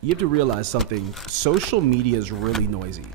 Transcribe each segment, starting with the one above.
You have to realize something. Social media is really noisy.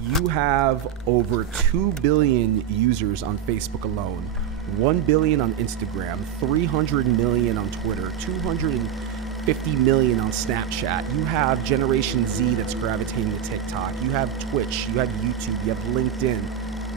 You have over 2 billion users on Facebook alone, 1 billion on Instagram, 300 million on Twitter, 250 million on Snapchat. You have Generation Z that's gravitating to TikTok. You have Twitch, you have YouTube, you have LinkedIn.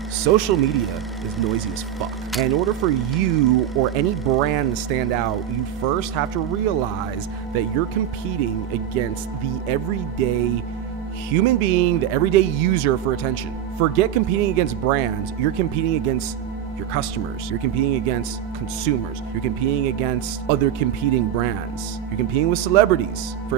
Social media is noisy as fuck. And in order for you or any brand to stand out, you first have to realize that you're competing against the everyday human being, the everyday user for attention. Forget competing against brands. You're competing against your customers. You're competing against consumers. You're competing against other competing brands. You're competing with celebrities for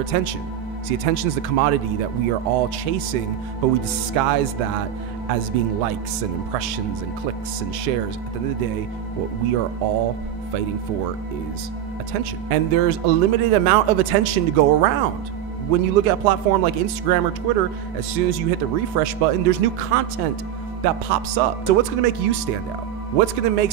attention. See, attention is the commodity that we are all chasing, but we disguise that as being likes and impressions and clicks and shares. At the end of the day, what we are all fighting for is attention. And there's a limited amount of attention to go around. When you look at a platform like Instagram or Twitter, as soon as you hit the refresh button, there's new content that pops up. So what's gonna make you stand out? What's gonna make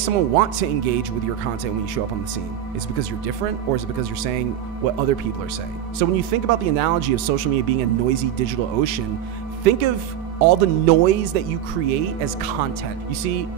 someone want to engage with your content when you show up on the scene? Is it because you're different, or is it because you're saying what other people are saying? So when you think about the analogy of social media being a noisy digital ocean, think of all the noise that you create as content. You see,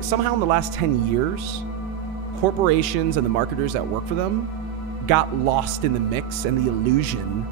somehow in the last 10 years, corporations and the marketers that work for them got lost in the mix and the illusion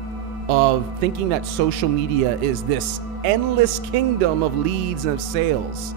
of thinking that social media is this endless kingdom of leads and of sales.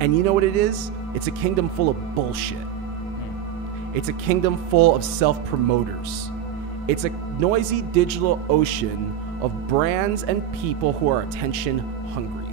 And you know what it is? It's a kingdom full of bullshit. It's a kingdom full of self-promoters. It's a noisy digital ocean of brands and people who are attention hungry.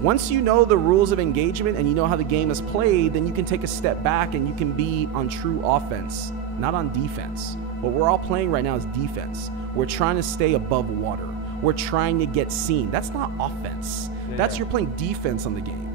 Once you know the rules of engagement and you know how the game is played, then you can take a step back and you can be on true offense, not on defense. What we're all playing right now is defense. We're trying to stay above water. We're trying to get seen. That's not offense. That's you're playing defense on the game.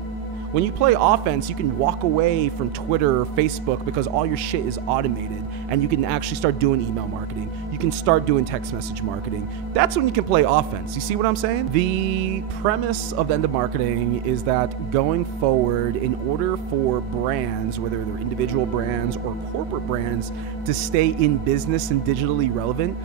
When you play offense, you can walk away from Twitter or Facebook because all your shit is automated and you can actually start doing email marketing. You can start doing text message marketing. That's when you can play offense. You see what I'm saying? The premise of the end of marketing is that going forward, in order for brands, whether they're individual brands or corporate brands, to stay in business and digitally relevant,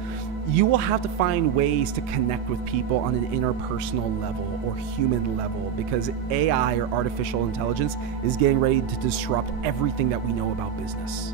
you will have to find ways to connect with people on an interpersonal level or human level, because AI or artificial intelligence is getting ready to disrupt everything that we know about business.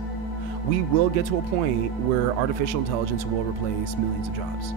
We will get to a point where artificial intelligence will replace millions of jobs.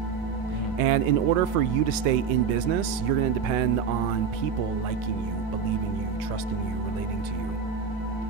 And in order for you to stay in business, you're going to depend on people liking you, believing you, trusting you, relating to you.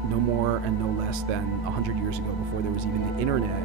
No more and no less than 100 years ago, before there was even the internet,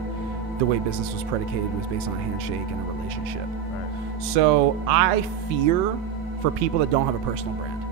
the way business was predicated was based on a handshake and a relationship. Right. So I fear for people that don't have a personal brand.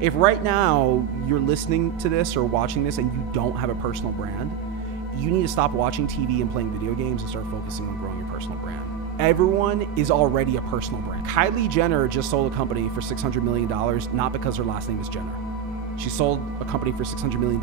If right now you're listening to this or watching this and you don't have a personal brand, you need to stop watching TV and playing video games and start focusing on growing your personal brand. Everyone is already a personal brand. Kylie Jenner just sold a company for $600 million, not because her last name is Jenner. She sold a company for $600 million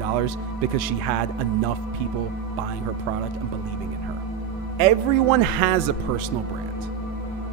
because she had enough people buying her product and believing in her. Everyone has a personal brand.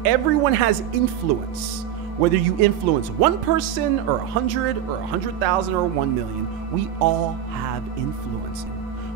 Everyone has influence. Whether you influence one person or 100 or 100,000 or 1 million, we all have influence.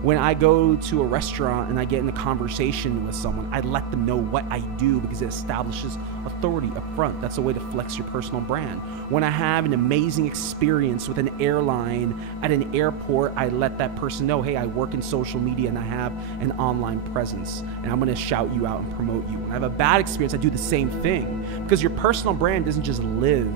When I go to a restaurant and I get in a conversation with someone, I let them know what I do because it establishes authority up front. That's a way to flex your personal brand. When I have an amazing experience with an airline at an airport, I let that person know, hey, I work in social media and I have an online presence and I'm gonna shout you out and promote you. When I have a bad experience, I do the same thing, because your personal brand doesn't just live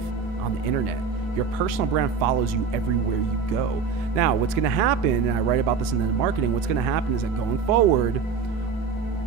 on the internet. Your personal brand follows you everywhere you go. Now, what's gonna happen, and I write about this in the marketing, what's gonna happen is that going forward,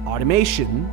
automation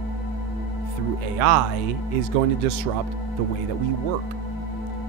through AI is going to disrupt the way that we work.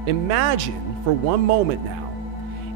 Imagine for one moment now,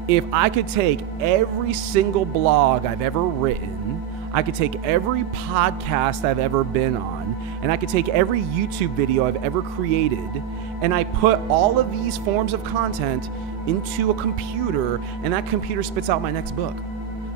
if I could take every single blog I've ever written, I could take every podcast I've ever been on, and I could take every YouTube video I've ever created, and I put all of these forms of content into a computer, and that computer spits out my next book.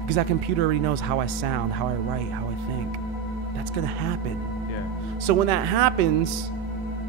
Because that computer already knows how I sound, how I write, how I think. That's gonna happen. Yeah. So when that happens,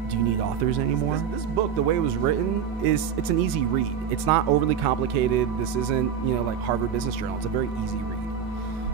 do you need authors anymore? This book, the way it was written, it's an easy read. It's not overly complicated. This isn't, like Harvard Business Journal. It's a very easy read.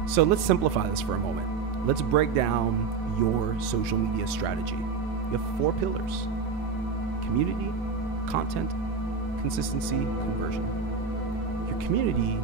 So let's simplify this for a moment. Let's break down your social media strategy. You have 4 pillars: community, content, consistency, conversion. Your community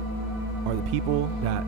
are the people that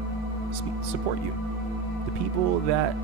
support you, the people that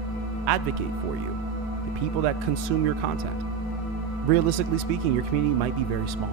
advocate for you, the people that consume your content. Realistically speaking, your community might be very small.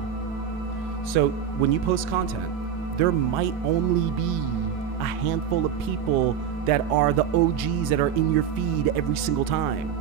So when you post content, there might only be a handful of people that are the OGs that are in your feed every single time.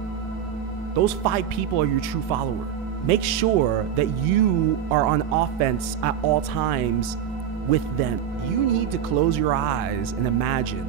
Those 5 people are your true follower. Make sure that you are on offense at all times with them. You need to close your eyes and imagine,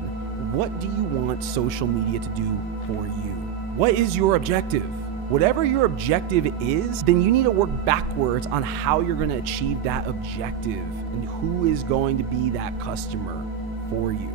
what do you want social media to do for you? What is your objective? Whatever your objective is, then you need to work backwards on how you're going to achieve that objective and who is going to be that customer for you.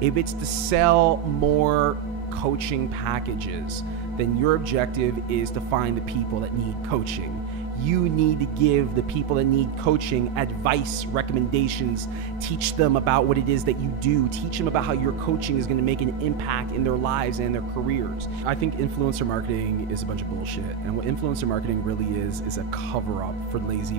If it's to sell more coaching packages, then your objective is to find the people that need coaching. You need to give the people that need coaching advice, recommendations, teach them about what it is that you do, teach them about how your coaching is going to make an impact in their lives and their careers. I think influencer marketing is a bunch of bullshit. And what influencer marketing really is a cover-up for lazy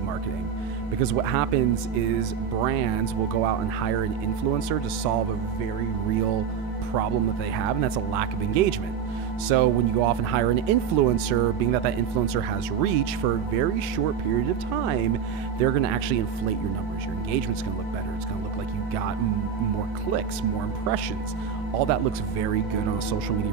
marketing. Because what happens is brands will go out and hire an influencer to solve a very real problem that they have, and that's a lack of engagement. So when you go off and hire an influencer, being that influencer has reach for a very short period of time, they're going to actually inflate your numbers. Your engagement's going to look better. It's going to look like you got more clicks, more impressions. All that looks very good on a social media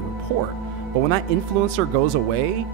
report. But when that influencer goes away,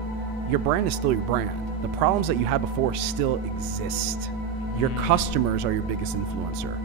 your brand is still your brand. The problems that you had before still exist. Your customers are your biggest influencer.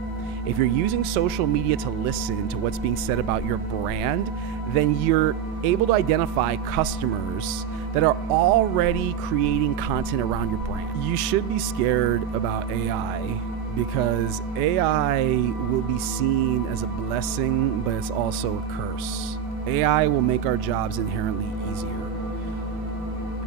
If you're using social media to listen to what's being said about your brand, then you're able to identify customers that are already creating content around your brand. You should be scared about AI because AI will be seen as a blessing, but it's also a curse. AI will make our jobs inherently easier.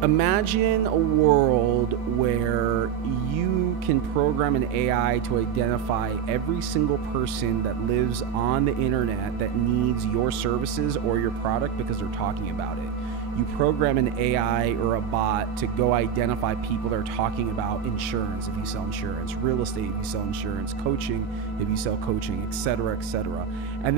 Imagine a world where you can program an AI to identify every single person that lives on the internet that needs your services or your product because they're talking about it. You program an AI or a bot to go identify people that are talking about insurance if you sell insurance, real estate if you sell insurance, coaching if you sell coaching, etc., etc. And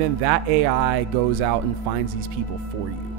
then that AI goes out and finds these people for you.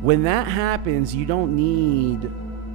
When that happens, you don't need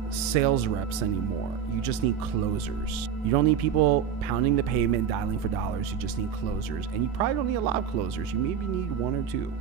sales reps anymore. You just need closers. You don't need people pounding the pavement, dialing for dollars. You just need closers. And you probably don't need a lot of closers. You maybe need 1 or 2.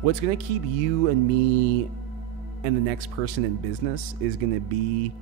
What's going to keep you and me and the next person in business is going to be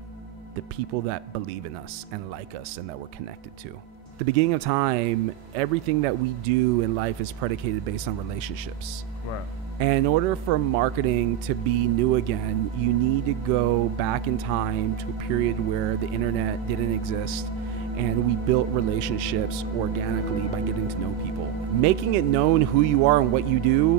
the people that believe in us and like us and that we're connected to. At the beginning of time, everything that we do in life is predicated based on relationships. Right. And in order for marketing to be new again, you need to go back in time to a period where the internet didn't exist and we built relationships organically by getting to know people. Making it known who you are and what you do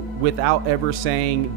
without ever saying,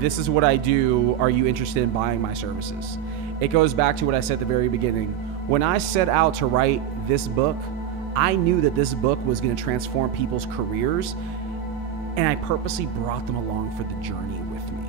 this is what I do, are you interested in buying my services? It goes back to what I said at the very beginning. When I set out to write this book, I knew that this book was going to transform people's careers, and I purposely brought them along for the journey with me.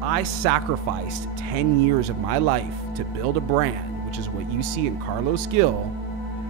I sacrificed 10 years of my life to build a brand, which is what you see in Carlos Gil,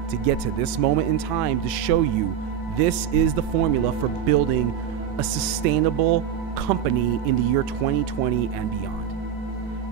to get to this moment in time to show you this is the formula for building a sustainable company in the year 2020 and beyond.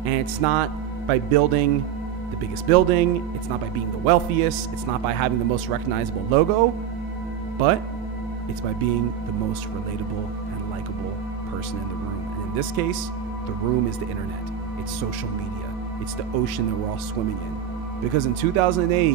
And it's not by building the biggest building, it's not by being the wealthiest, it's not by having the most recognizable logo, but it's by being the most relatable and likable person in the room. And in this case, the room is the internet. It's social media. It's the ocean that we're all swimming in. Because in 2008,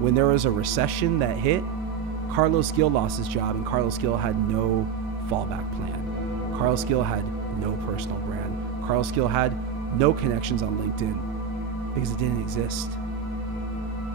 when there was a recession that hit, Carlos Gil lost his job and Carlos Gil had no fallback plan. Carlos Gil had no personal brand. Carlos Gil had no connections on LinkedIn because it didn't exist.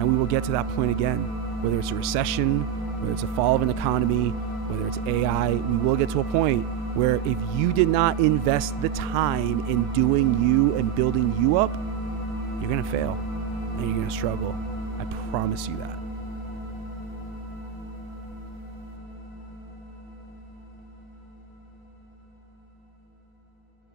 And we will get to that point again, whether it's a recession, whether it's a fall of an economy, whether it's AI, we will get to a point where if you did not invest the time in doing you and building you up, you're gonna fail and you're gonna struggle. I promise you that.